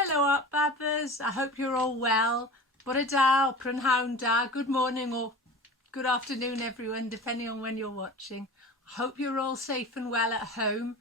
Hello Art Babbers, I hope you're all well. Bore da, prynhawn da, good morning or good afternoon everyone, depending on when you're watching. I hope you're all safe and well at home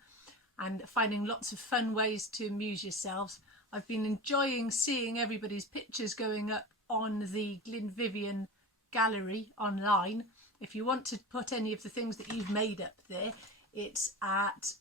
and finding lots of fun ways to amuse yourselves. I've been enjoying seeing everybody's pictures going up on the Glynvivian gallery online. If you want to put any of the things that you've made up there, it's at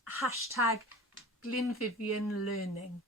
#GlynvivianLearning.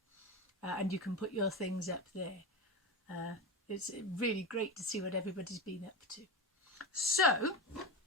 And you can put your things up there. It's really great to see what everybody's been up to. So,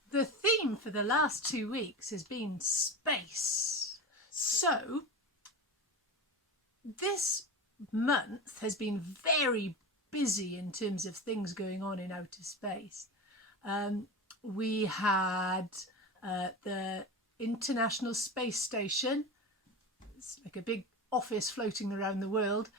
the theme for the last 2 weeks has been space. So, this month has been very busy in terms of things going on in outer space. We had the International Space Station. It's like a big office floating around the world.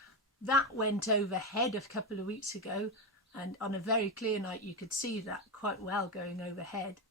That went overhead a couple of weeks ago, and on a very clear night you could see that quite well going overhead.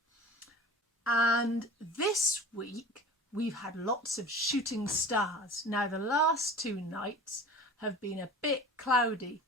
And this week we've had lots of shooting stars. Now the last 2 nights have been a bit cloudy.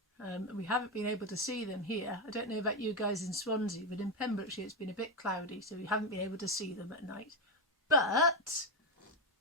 We haven't been able to see them here. I don't know about you guys in Swansea, but in Pembrokeshire it's been a bit cloudy, so we haven't been able to see them at night. But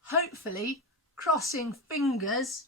hopefully, crossing fingers,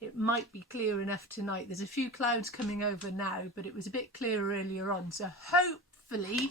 it might be clear enough tonight. There's a few clouds coming over now, but it was a bit clearer earlier on. So hopefully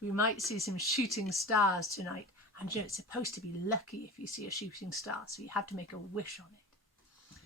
we might see some shooting stars tonight. And you know, it's supposed to be lucky if you see a shooting star, so you have to make a wish on it.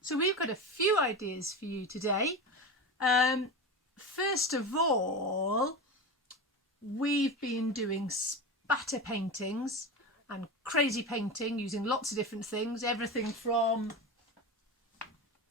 So we've got a few ideas for you today. First of all, we've been doing spatter paintings and crazy painting using lots of different things, everything from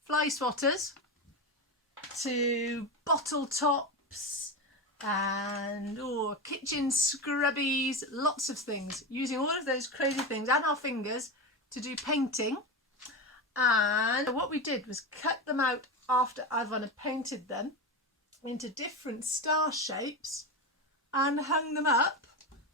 fly swatters to bottle tops and kitchen scrubbies, lots of things, using all of those crazy things and our fingers to do painting. And what we did was cut them out after I've painted them into different star shapes and hung them up.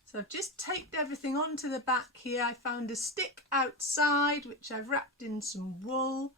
So I've just taped everything onto the back here. I found a stick outside which I've wrapped in some wool,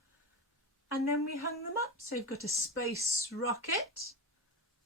and then we hung them up. So you've got a space rocket,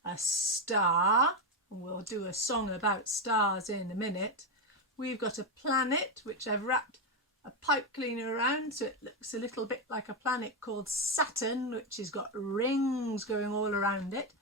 a star, and we'll do a song about stars in a minute. We've got a planet which I've wrapped a pipe cleaner around so it looks a little bit like a planet called Saturn, which has got rings going all around it,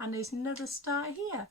and there's another star here.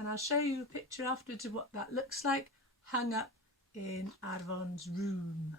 And I'll show you a picture afterwards of what that looks like, hung up in Arvon's room.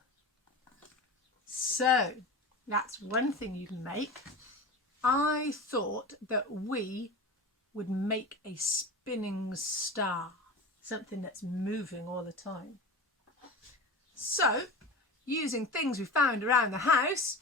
So, that's one thing you can make. I thought that we would make a spinning star, something that's moving all the time. So, using things we found around the house,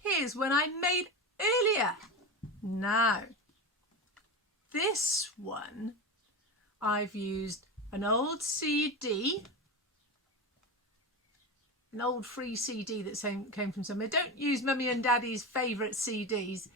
here's one I made earlier. Now, this one, I've used an old CD, an old free CD that came from somewhere. Don't use Mummy and Daddy's favourite CDs.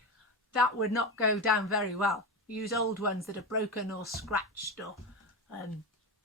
That would not go down very well. Use old ones that are broken or scratched or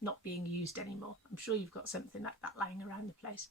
not being used anymore. I'm sure you've got something like that lying around the place.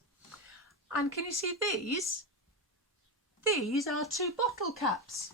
And can you see these? These are 2 bottle caps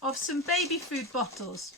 of some baby food bottles.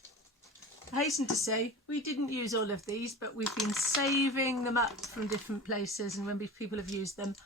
I hasten to say we didn't use all of these, but we've been saving them up from different places and when people have used them.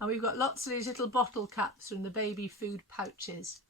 And we've got lots of these little bottle caps from the baby food pouches.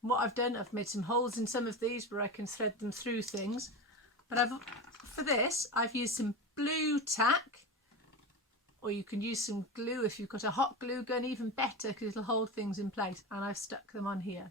And what I've done, I've made some holes in some of these where I can thread them through things. But for this, I've used some blue tack, or you can use some glue if you've got a hot glue gun, even better because it'll hold things in place. And I've stuck them on here.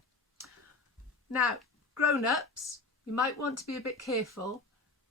Now, grown-ups, you might want to be a bit careful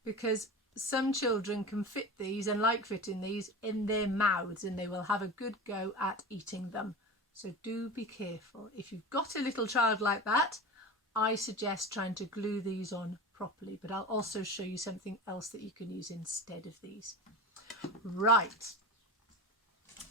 because some children can fit these and like fitting these in their mouths and they will have a good go at eating them. So do be careful. If you've got a little child like that, I suggest trying to glue these on properly, but I'll also show you something else that you can use instead of these. Right.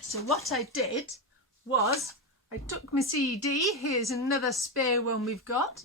So what I did was I took my CD. Here's another spare one we've got.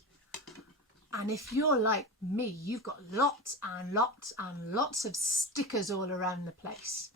And if you're like me, you've got lots and lots and lots of stickers all around the place.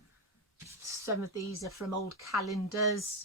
Some of these are from old calendars.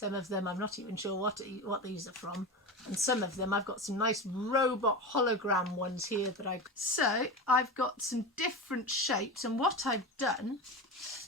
Some of them I'm not even sure what these are from. And some of them I've got some nice robot hologram ones here So I've got some different shapes, and what I've done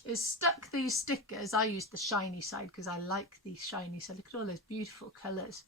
is stuck these stickers. I use the shiny side because I like the shiny side. Look at all those beautiful colours.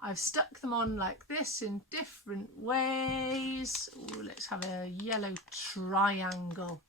I've stuck them on like this in different ways. Ooh, let's have a yellow triangle.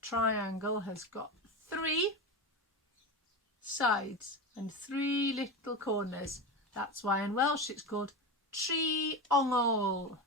Triangle has got 3 sides and 3 little corners. That's why in Welsh it's called triongl.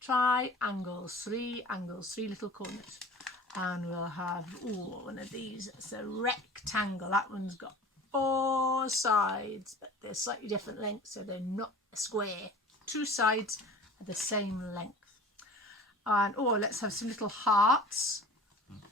Triangles, 3 angles, 3 little corners. And we'll have one of these. It's a rectangle. That one's got 4 sides, but they're slightly different lengths, so they're not a square. 2 sides are the same length. And let's have some little hearts.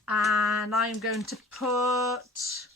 And I'm going to put,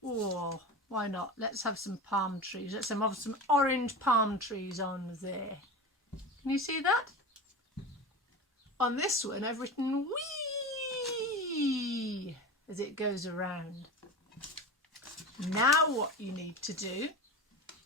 why not? Let's have some palm trees. Let's have some orange palm trees on there. Can you see that? On this one, I've written wee as it goes around. Now what you need to do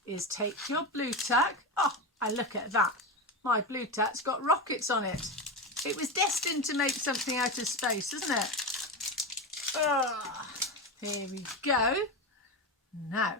is take your blue tack. And look at that. My blue tack's got rockets on it. It was destined to make something out of space, isn't it? Here we go. Now,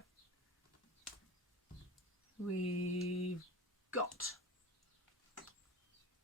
we've got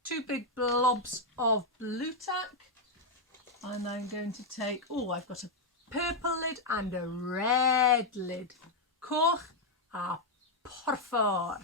2 big blobs of blue tack. And I'm going to take, I've got a purple lid and a red lid. Coch a porffor.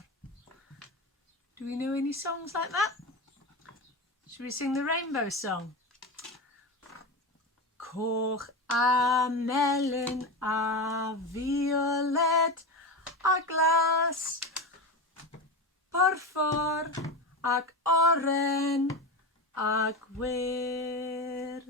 Do we know any songs like that? Should we sing the rainbow song? Coch a melyn a violet a glas, porffor ac oren ac gwyrdd.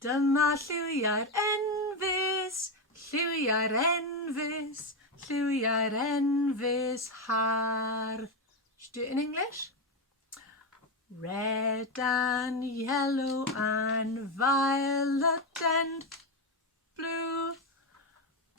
Dyma lliwiau'r enfys, lliwiau'r enfys, lliwiau'r enfys hardd. Should we do it in English? Red and yellow and violet and blue,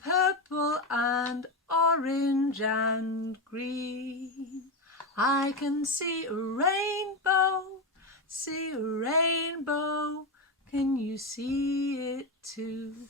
purple and orange and green. I can see a rainbow, see a rainbow. Can you see it too?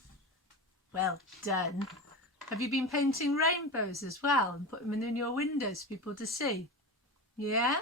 Well done. Have you been painting rainbows as well and put them in your windows for people to see? Yeah?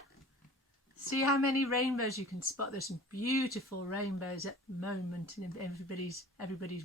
See how many rainbows you can spot. There's some beautiful rainbows at the moment in everybody's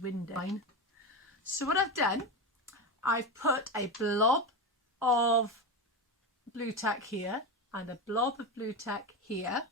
window. So what I've done, I've put a blob of blue tack here and a blob of blue tack here.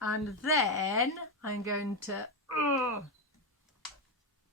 And then I'm going to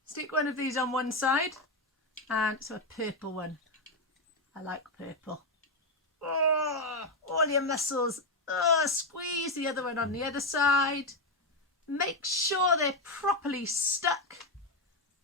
stick one of these on one side, and so a purple one. I like purple. All your muscles. Squeeze the other one on the other side. Make sure they're properly stuck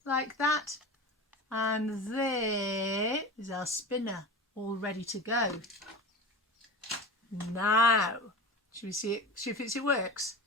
like that. And there is our spinner all ready to go. Now, should we see it? See if it works?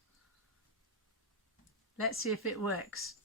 Let's see if it works.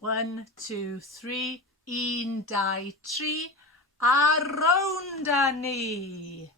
1, 2, 3. 1, 2, 3. A rownd â ni.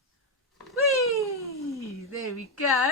Whee! There we go.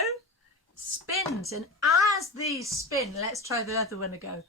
Spins, and as these spin, let's try the other one again.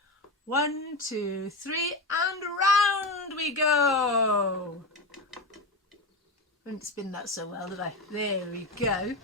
1, 2, 3, and round we go. Didn't spin that so well, did I? There we go.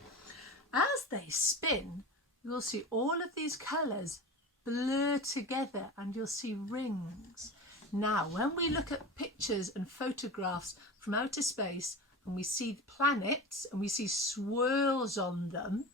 As they spin, you'll see all of these colours blur together and you'll see rings. Now, when we look at pictures and photographs from outer space and we see planets and we see swirls on them,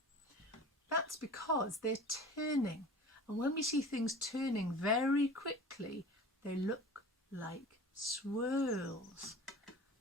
that's because they're turning. And when we see things turning very quickly, they look like swirls.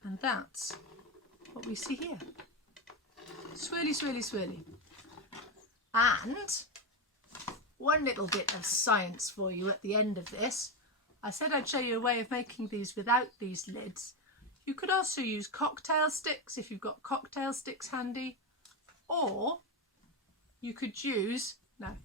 And that's what we see here. Swirly, swirly, swirly. And one little bit of science for you at the end of this. I said I'd show you a way of making these without these lids. You could also use cocktail sticks if you've got cocktail sticks handy. Or you could use, now,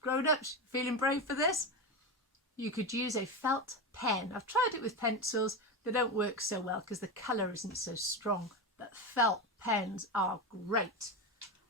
grown-ups, feeling brave for this? you could use a felt pen. I've tried it with pencils. They don't work so well because the colour isn't so strong, but felt pens are great.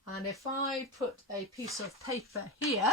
And if I put a piece of paper here,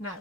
now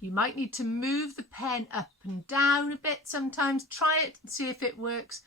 you might need to move the pen up and down a bit sometimes. Try it and see if it works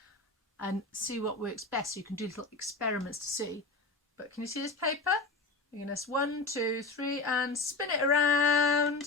and see what works best. You can do little experiments to see. But can you see this paper? You're going to 1, 2, 3 and spin it around.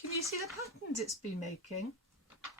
Can you see the patterns it's been making?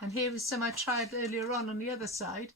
And here was some I tried earlier on the other side.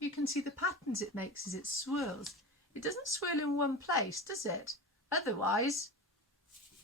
You can see the patterns it makes as it swirls. It doesn't swirl in one place, does it? Otherwise,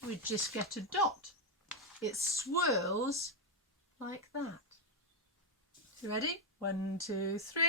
we'd just get a dot. It swirls like that. You ready? 1, 2, 3.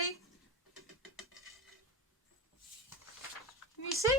Can you see?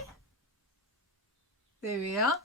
There we are.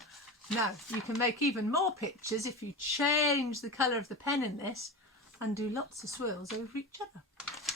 Now, you can make even more pictures if you change the colour of the pen in this and do lots of swirls over each other.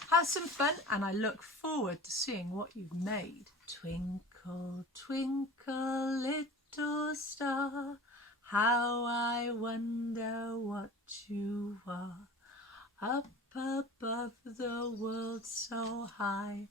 Have some fun, and I look forward to seeing what you've made. Twinkle, twinkle, little star, how I wonder what you are. Up above the world so high,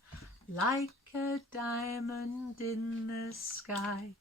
like a diamond in the sky.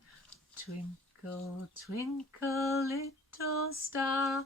Twinkle, twinkle, little star,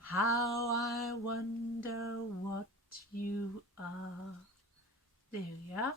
how I wonder what you are. There we are.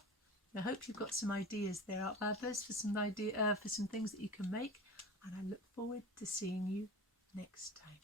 I hope you've got some ideas there, Art Babbers, for some things that you can make, and I look forward to seeing you next time.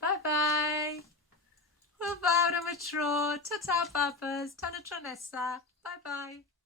Bye bye. Hwyl fawr am y tro. Ta-ta Babbers. Tan y tro nesa. Bye bye.